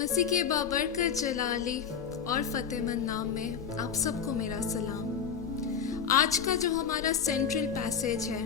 मसीह के बाबरकत जलाली और फतेहमंद नाम में आप सबको मेरा सलाम। आज का जो हमारा सेंट्रल पैसेज है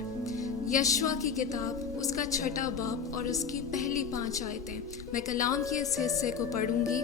यशवा की किताब, उसका 6 बाब और उसकी पहली 5 आयतें, मैं कलाम के इस हिस्से को पढ़ूंगी।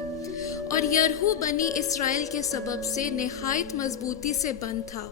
और यरहू बनी इस्राएल के सबब से निहायत मजबूती से बंद था,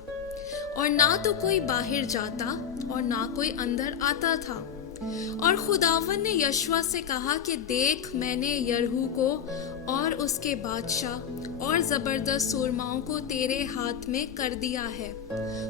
और ना तो कोई बाहर जाता और ना कोई अंदर आता था। और खुदावन ने यशवा से कहा कि देख, मैंने यरहू को और उसके बादशाह और जबरदस्त सूरमाओं को तेरे हाथ में कर दिया है।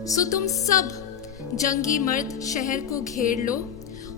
सो तुम सब जंगी मर्द शहर को घेर लो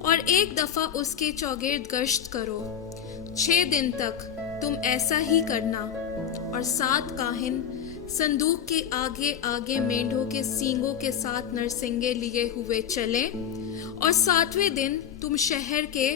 और एक दफा उसके चौगिर्द गश्त करो। 6 दिन तक तुम ऐसा ही करना। और 7 काहिन संदूक के आगे आगे मेंढों के सींगों के साथ नरसिंगे लिए हुए चले, और 7वें दिन तुम शहर के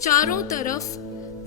चारों तरफ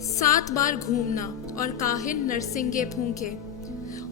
7 बार घूमना और काहिन नरसिंगे फूंके।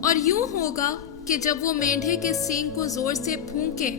और यूं होगा कि जब वो मेंढे के सींग को जोर से फूंके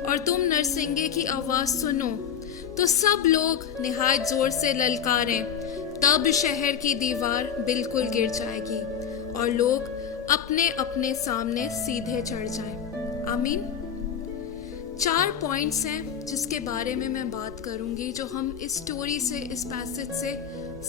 और तुम नरसिंगे की आवाज सुनो, तो सब लोग निहायत जोर से ललकारें। तब शहर की दीवार बिल्कुल गिर जाएगी और लोग अपने अपने सामने सीधे चढ़ जाएं। आमीन। 4 पॉइंट्स हैं जिसके बारे में मैं बात करूंगी, जो हम इस स्टोरी से, इस पैसेज से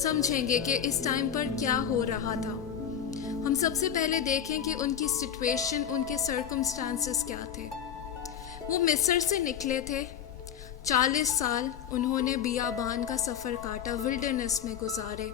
समझेंगे कि इस टाइम पर क्या हो रहा था। हम सबसे पहले देखें कि उनकी सिचुएशन, उनके सर्कमस्टांसेस क्या थे। वो मिस्र से निकले थे। 40 साल उन्होंने बियाबान का सफ़र काटा, विल्डरनेस में गुजारे,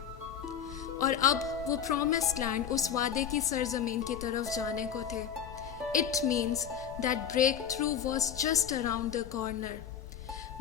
और अब वो प्रॉमिस्ड लैंड, उस वादे की सरजमीन की तरफ जाने को थे। It means that breakthrough was just around the corner.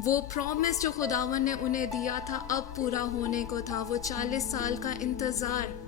वो प्रॉमिस जो खुदावन ने उन्हें दिया था अब पूरा होने को था। वो 40 साल का इंतज़ार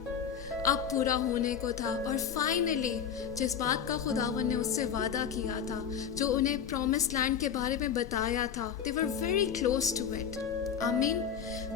अब पूरा होने को था। और फाइनली जिस बात का खुदावन ने उससे वादा किया था, जो उन्हें प्रॉमिस लैंड के बारे में बताया था, they were very close to it. आमीन।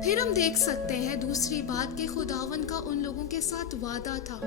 फिर हम देख सकते हैं दूसरी बात कि खुदावन का उन लोगों के साथ वादा था।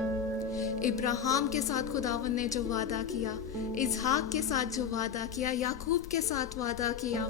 इब्राहिम के साथ खुदावन ने जो वादा किया, इसहाक के साथ जो वादा किया, याकूब के साथ वादा किया,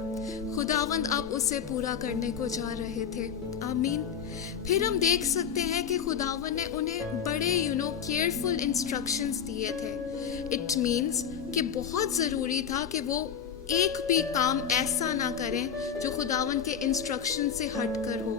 खुदावन अब उसे पूरा करने को जा रहे थे। आमीन। फिर हम देख सकते हैं कि खुदावन ने उन्हें बड़े केयरफुल इंस्ट्रक्शंस दिए थे। इट मीन्स कि बहुत ज़रूरी था कि वो एक भी काम ऐसा ना करें जो खुदावन के इंस्ट्रक्शन से हटकर हो।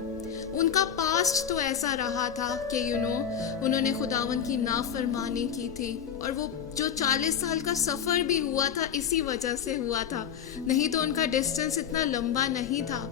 उनका पास्ट तो ऐसा रहा था कि उन्होंने खुदावन की नाफरमानी की थी, और वो जो 40 साल का सफ़र भी हुआ था इसी वजह से हुआ था, नहीं तो उनका डिस्टेंस इतना लंबा नहीं था।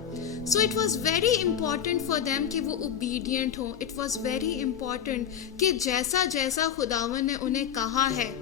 So it was very important for them कि वो ओबीडियंट हों। इट वॉज वेरी इम्पॉर्टेंट कि जैसा जैसा खुदावन ने उन्हें कहा है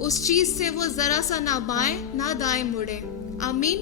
उस चीज़ से वो ज़रा सा ना बाएं ना दाएं मुड़े। आमीन।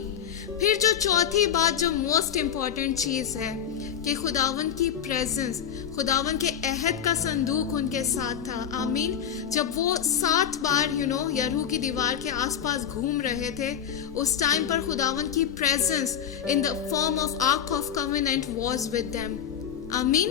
फिर जो चौथी बात, जो मोस्ट इम्पॉर्टेंट चीज़ है कि खुदावन की प्रेजेंस, खुदावन के अहद का संदूक उनके साथ था। आमीन। जब वो 7 बार यरहू की दीवार के आसपास घूम रहे थे, उस टाइम पर खुदावन की presence in the form of arc of covenant was with them. आमीन।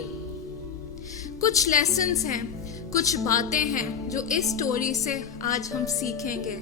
कुछ लेसन्स हैं, कुछ बातें हैं जो इस स्टोरी से आज हम सीखेंगे।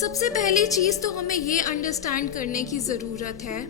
सबसे पहली चीज़ तो हमें ये अंडरस्टैंड करने की ज़रूरत है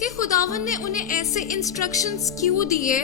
कि खुदावन ने उन्हें ऐसे इंस्ट्रक्शंस क्यों दिए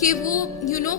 कि वो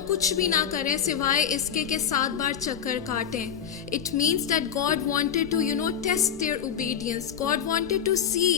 कुछ भी ना करें सिवाय इसके कि 7 बार चक्कर काटें। It means that God wanted to test their obedience. God wanted to see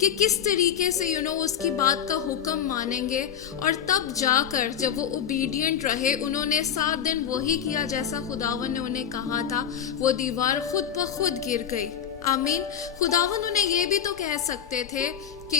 कि किस तरीके से उसकी बात का हुक्म मानेंगे, और तब जाकर जब वो ओबीडियंट रहे, उन्होंने 7 दिन वही किया जैसा खुदावन ने उन्हें कहा था, वो दीवार खुद ब खुद गिर गई। आमीन। खुदावन उन्हें ये भी तो कह सकते थे कि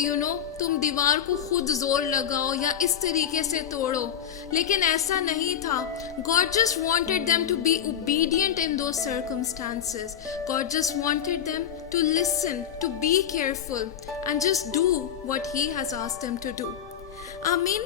तुम दीवार को खुद जोर लगाओ या इस तरीके से तोड़ो, लेकिन ऐसा नहीं था। God just wanted them to be obedient in those circumstances. God just wanted them to listen, to be careful and just do what He has asked them to do. आमीन।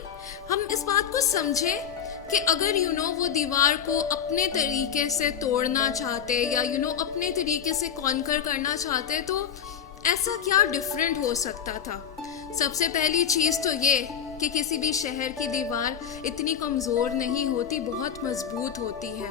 हम इस बात को समझें कि अगर वो दीवार को अपने तरीके से तोड़ना चाहते या अपने तरीके से कॉन्कर करना चाहते, तो ऐसा क्या डिफरेंट हो सकता था। सबसे पहली चीज़ तो ये कि किसी भी शहर की दीवार इतनी कमज़ोर नहीं होती, बहुत मजबूत होती है।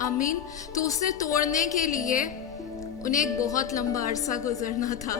आमीन। तो उसे तोड़ने के लिए उन्हें एक बहुत लंबा अरसा गुजरना था।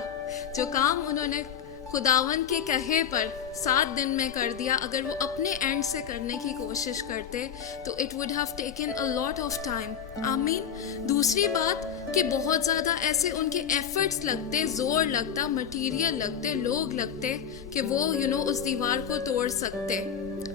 जो काम उन्होंने खुदावन के कहे पर 7 दिन में कर दिया, अगर वो अपने एंड से करने की कोशिश करते तो it would have taken a lot of time. आमीन। दूसरी बात कि बहुत ज़्यादा ऐसे उनके एफर्ट्स लगते, जोर लगता, मटेरियल लगते, लोग लगते कि वो उस दीवार को तोड़ सकते।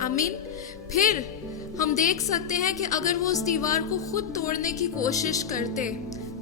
आमीन। फिर हम देख सकते हैं कि अगर वो उस दीवार को खुद तोड़ने की कोशिश करते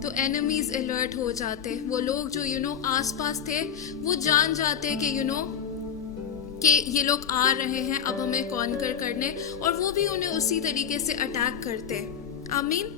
तो एनिमीज अलर्ट हो जाते। वो लोग जो आसपास थे वो जान जाते कि कि ये लोग आ रहे हैं अब हमें कॉन्कर करने, और वो भी उन्हें उसी तरीके से अटैक करते। आमीन।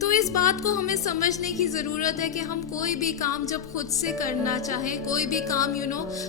तो इस बात को हमें समझने की ज़रूरत है कि हम कोई भी काम जब खुद से करना चाहें, कोई भी काम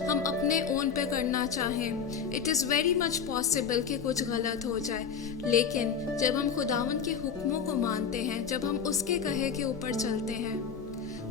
हम अपने ओन पे करना चाहें, it is very much possible कि कुछ गलत हो जाए। लेकिन जब हम खुदावन के हुक्मों को मानते हैं, जब हम उसके कहे के ऊपर चलते हैं,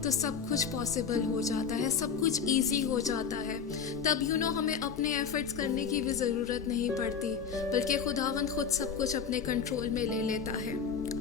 तो सब कुछ पॉसिबल हो जाता है, सब कुछ इजी हो जाता है। तब हमें अपने एफर्ट्स करने की भी ज़रूरत नहीं पड़ती, बल्कि खुदावंद खुद सब कुछ अपने कंट्रोल में ले लेता है।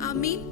आमीन।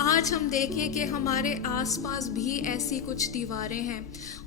आज हम देखें कि हमारे आसपास भी ऐसी कुछ दीवारें हैं,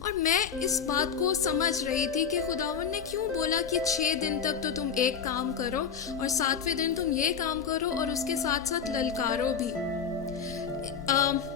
और मैं इस बात को समझ रही थी कि खुदावन ने क्यों बोला कि 6 दिन तक तो तुम एक काम करो और 7वें दिन तुम ये काम करो और उसके साथ साथ ललकारो भी।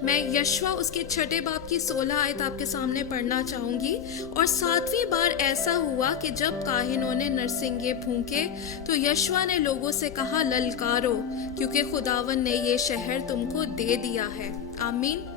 मैं यशवा उसके 6 बाब की 16 आयत आपके सामने पढ़ना चाहूंगी। और 7वीं बार ऐसा हुआ कि जब काहिनों ने नरसिंगे फूंके तो यशवा ने लोगों से कहा, ललकारो, क्योंकि खुदावन ने ये शहर तुमको दे दिया है। आमीन।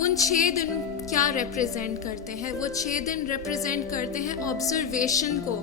उन 6 दिन क्या रिप्रेजेंट करते हैं? वो 6 दिन रिप्रेजेंट करते हैं ऑब्जर्वेशन को।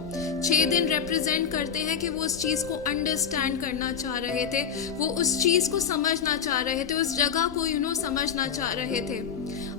6 दिन रिप्रेजेंट करते हैं कि वो उस चीज़ को अंडरस्टैंड करना चाह रहे थे, वो उस चीज़ को समझना चाह रहे थे, उस जगह को समझना चाह रहे थे।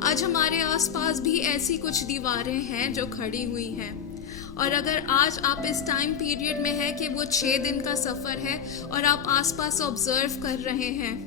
आज हमारे आसपास भी ऐसी कुछ दीवारें हैं जो खड़ी हुई हैं, और अगर आज आप इस टाइम पीरियड में है कि वो 6 दिन का सफ़र है और आप आसपास ऑब्जर्व कर रहे हैं,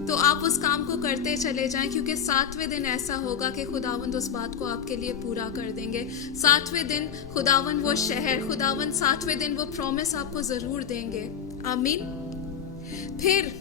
तो आप उस काम को करते चले जाएं, क्योंकि 7वें दिन ऐसा होगा कि खुदावंद उस बात को आपके लिए पूरा कर देंगे। 7वें दिन खुदावंद वो शहर, खुदावंद 7वें दिन वो प्रॉमिस आपको ज़रूर देंगे। आमीन। फिर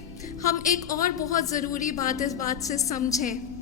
हम एक और बहुत ज़रूरी बात इस बात से समझें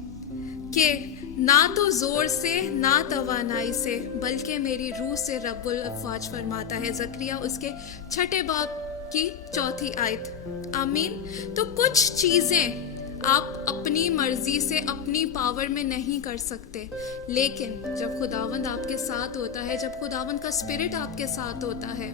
कि ना तो ज़ोर से ना तवानाई से, बल्कि मेरी रूह से रब्बुल अफ़वाज फरमाता है, ज़करिया उसके 6 बाब की 4 आयत। आमीन। तो कुछ चीज़ें आप अपनी मर्जी से, अपनी पावर में नहीं कर सकते, लेकिन जब खुदावंद आपके साथ होता है, जब खुदावंद का स्पिरिट आपके साथ होता है,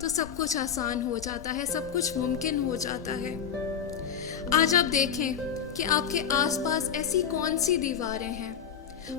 तो सब कुछ आसान हो जाता है, सब कुछ मुमकिन हो जाता है। आज आप देखें कि आपके आसपास ऐसी कौन सी दीवारें हैं।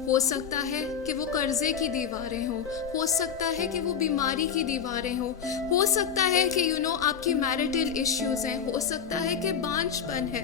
हो सकता है कि वो कर्जे की दीवारें हो सकता है कि वो बीमारी की दीवारें हो सकता है कि आपकी मैरिटल इश्यूज हैं, हो सकता है कि बांझपन है,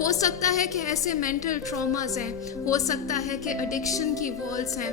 हो सकता है कि ऐसे मेंटल ट्रॉमास हैं, हो सकता है कि एडिक्शन की वॉल्स हैं,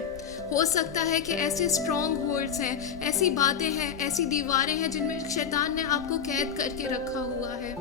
हो सकता है कि ऐसे स्ट्रॉन्ग होल्ड्स हैं, ऐसी बातें हैं, ऐसी दीवारें हैं जिनमें शैतान ने आपको कैद करके रखा हुआ है।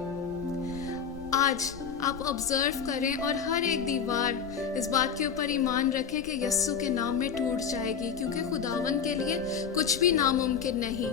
आज आप ऑब्जर्व करें और हर एक दीवार इस बात के ऊपर ईमान रखें कि यस्सु के नाम में टूट जाएगी, क्योंकि खुदावन के लिए कुछ भी नामुमकिन नहीं।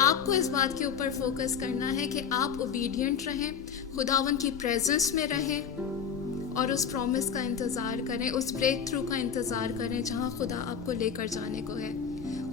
आपको इस बात के ऊपर फोकस करना है कि आप ओबीडियंट रहें, खुदावन की प्रेजेंस में रहें और उस प्रॉमिस का इंतज़ार करें, उस ब्रेक थ्रू का इंतज़ार करें जहां खुदा आपको लेकर जाने को है।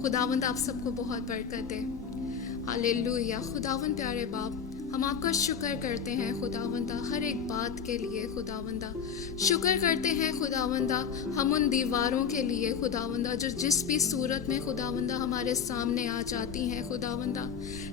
खुदावंद आप सबको बहुत बरकत दे। हालेलुया। खुदावंद प्यारे बाप, हम आपका शुक्र करते हैं खुदावंदा हर एक बात के लिए। खुदावंदा शुक्र करते हैं खुदावंदा हम उन दीवारों के लिए खुदावंदा जो जिस भी सूरत में खुदावंदा हमारे सामने आ जाती हैं खुदावंदा,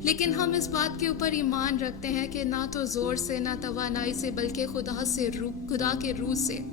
लेकिन हम इस बात के ऊपर ईमान रखते हैं कि ना तो ज़ोर से ना तवानाई से, बल्कि खुदा के रूह से।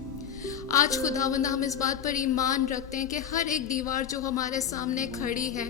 आज खुदावंदा हम इस बात पर ईमान रखते हैं कि हर एक दीवार जो हमारे सामने खड़ी है,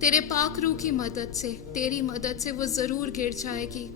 तेरे पाक रूह की मदद से, तेरी मदद से वो ज़रूर गिर जाएगी।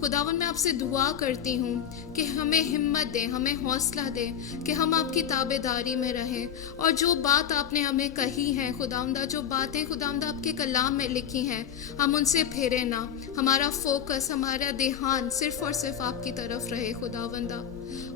खुदावन मैं आपसे दुआ करती हूँ कि हमें हिम्मत दे, हमें हौसला दे कि हम आपकी ताबेदारी में रहें, और जो बात आपने हमें कही है खुदावंदा, जो बातें खुदावंदा आपके कलाम में लिखी हैं, हम उनसे फेरे ना। हमारा फोकस, हमारा ध्यान सिर्फ और सिर्फ आपकी तरफ रहे खुदावंदा,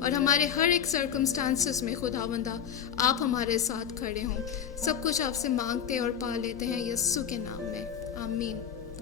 और हमारे हर एक सर्कमस्टांसेस में खुदावंदा आप हमारे साथ खड़े हों। सब कुछ आपसे मांगते और पा लेते हैं यस्सु के नाम में। आमीन।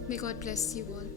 May God bless you all.